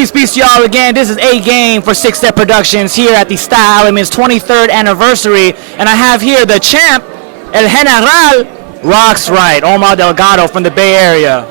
Peace to y'all again. This is A Game for Six Step Productions here at the Style Elements 23rd anniversary. And I have here the champ, El General, Roxrite, Omar Delgado from the Bay Area.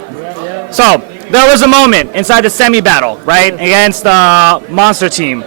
So, there was a moment inside the semi-battle, right, against the Monster team,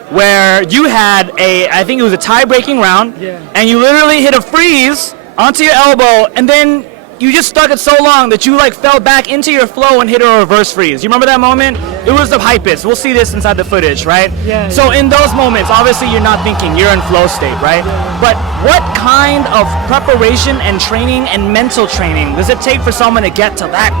where you had I think it was a tie-breaking round, and you literally hit a freeze onto your elbow, and then you just stuck it so long that you like fell back into your flow and hit a reverse freeze. You remember that moment? It was the hypest. We'll see this inside the footage, right? So in those moments, obviously you're not thinking, you're in flow state, right? But what kind of preparation and training and mental training does it take for someone to get to that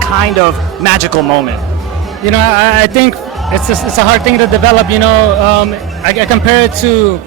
kind of magical moment? You know, I think it's a hard thing to develop. You know, I compare it to,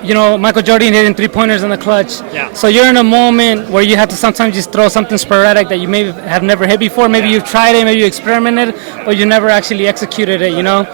you know, Michael Jordan hitting three-pointers in the clutch. So you're in a moment where you have to sometimes just throw something sporadic that you may have never hit before. Maybe you've tried it, maybe you experimented, but you never actually executed it, you know?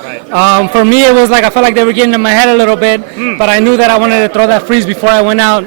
For me, it was like I felt like they were getting in my head a little bit, but I knew that I wanted to throw that freeze before I went out.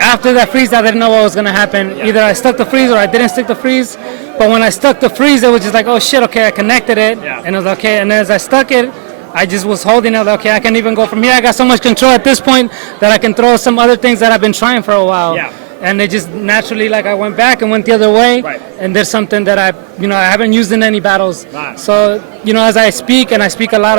After that freeze, I didn't know what was going to happen. Either I stuck the freeze or I didn't stick the freeze. But when I stuck the freeze, it was just like, oh, shit, okay, I connected it. And it was okay. And then as I stuck it, I just was holding it, okay, I can even go from here. I got so much control at this point that I can throw some other things that I've been trying for a while. And it just naturally, like, I went back and went the other way. And there's something that I haven't used in any battles. So, you know, as I speak, and I speak a lot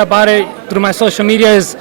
about it through my social media, is,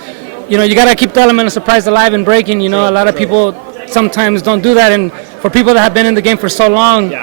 you know, you got to keep the element of surprise alive and breaking. You know, a lot of people sometimes don't do that. And for people that have been in the game for so long,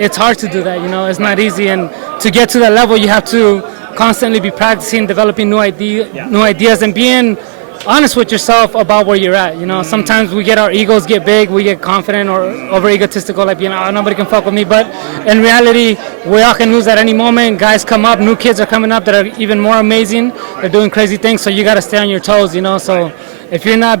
it's hard to do that, you know. It's not easy. And to get to that level, you have to constantly be practicing, developing new ideas, and being honest with yourself about where you're at. You know, sometimes our egos get big, we get confident or over egotistical, like, you know, nobody can fuck with me. But in reality, we all can lose at any moment. Guys come up, new kids are coming up that are even more amazing. They're doing crazy things, so you got to stay on your toes. You know, so if you're not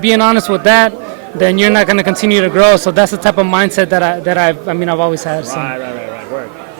being honest with that, then you're not going to continue to grow. So that's the type of mindset that I've always had. So.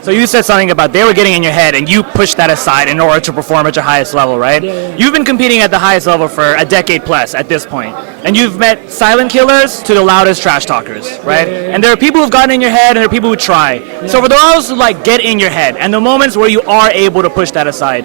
So you said something about they were getting in your head and you pushed that aside in order to perform at your highest level, right? You've been competing at the highest level for a decade plus at this point. And you've met silent killers to the loudest trash talkers, right? And there are people who've gotten in your head and there are people who try. So for those who like get in your head and the moments where you are able to push that aside,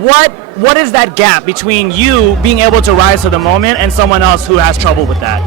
what is that gap between you being able to rise to the moment and someone else who has trouble with that?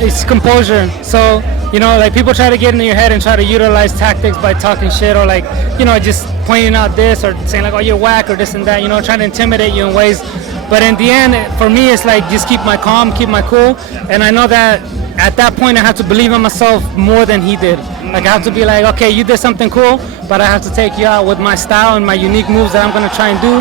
It's composure. So, you know, like, people try to get in your head and try to utilize tactics by talking shit or, like, you know, just pointing out this or saying, like, oh, you're whack or this and that, you know, trying to intimidate you in ways. But in the end, for me, it's like, just keep my calm, keep my cool. And I know that at that point, I have to believe in myself more than he did. Like, I have to be like, okay, you did something cool, but I have to take you out with my style and my unique moves that I'm going to try and do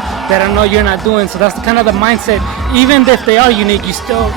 that I know you're not doing. So that's kind of the mindset. Even if they are unique, you still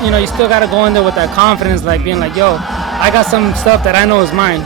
got to go in there with that confidence, like being like, yo, I got some stuff that I know is mine.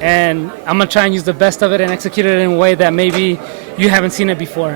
And I'm going to try and use the best of it and execute it in a way that maybe you haven't seen it before.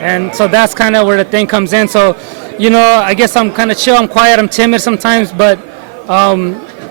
And so that's kind of where the thing comes in. So, you know, I guess I'm kind of chill, I'm quiet, I'm timid sometimes, but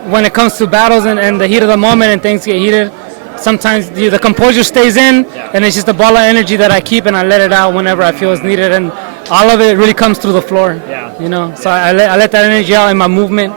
when it comes to battles and the heat of the moment and things get heated, sometimes the composure stays in, and it's just a ball of energy that I keep and I let it out whenever I feel it's needed, and all of it really comes through the floor. You know, so I let that energy out in my movement.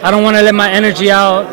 I don't want to let my energy out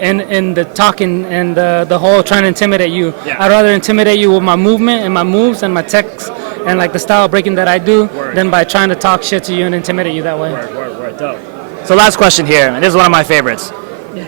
in the talking and the whole trying to intimidate you. I'd rather intimidate you with my movement and my moves and my techs and like the style breaking that I do than by trying to talk shit to you and intimidate you that way. Dope. So last question here, and this is one of my favorites.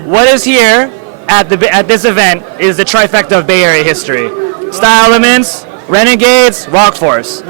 What is here at this event is the trifecta of Bay Area history. Style Elements, Renegades, Rock Force.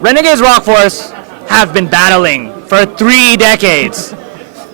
Renegades, Rock Force have been battling for 3 decades.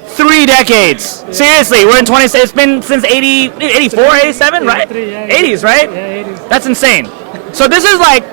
3 decades. Seriously, we're in it's been since 84, 87, right? 80s, right? 80s. That's insane. So this is like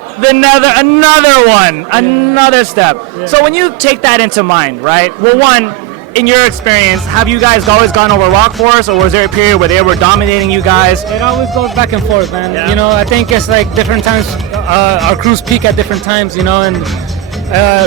another step. So when you take that into mind, right? Well, one, in your experience, have you guys always gone over Rock Force, or was there a period where they were dominating you guys? It always goes back and forth, man. You know, I think it's like different times, our crews peak at different times, you know, and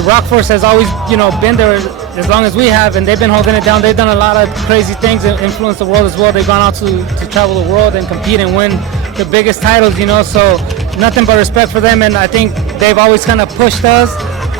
Rock Force has always, you know, been there as long as we have, and they've been holding it down. They've done a lot of crazy things and influenced the world as well. They've gone out to travel the world and compete and win the biggest titles, you know, so nothing but respect for them, and I think they've always kind of pushed us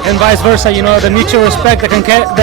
and vice versa, you know, the mutual respect, the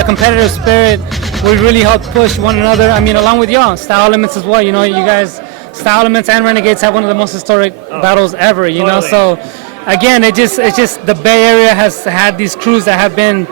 competitive spirit, we really help push one another. I mean, along with y'all, Style Elements as well, you know, you guys, Style Elements and Renegades have one of the most historic battles ever, you know, so again, it's just the Bay Area has had these crews that have been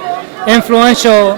influential,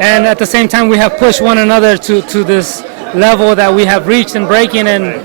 and at the same time we have pushed one another to this level that we have reached in breaking. And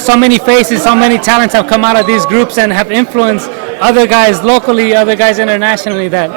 so many faces, so many talents have come out of these groups and have influenced other guys locally, other guys internationally, that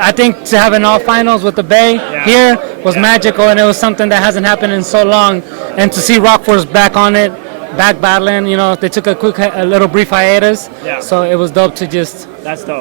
I think to have an all finals with the Bay here was magical, and it was something that hasn't happened in so long. And to see Rock Force back on it, back battling, they took a little brief hiatus, so it was dope to just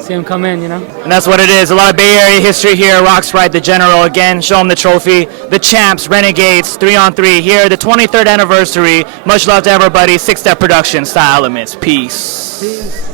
see them come in, And that's what it is. A lot of Bay Area history here. Roxrite, the general, again, show them the trophy. The champs, Renegades, 3-on-3 here, the 23rd anniversary. Much love to everybody. Six Step Productions, Style Elements. Peace.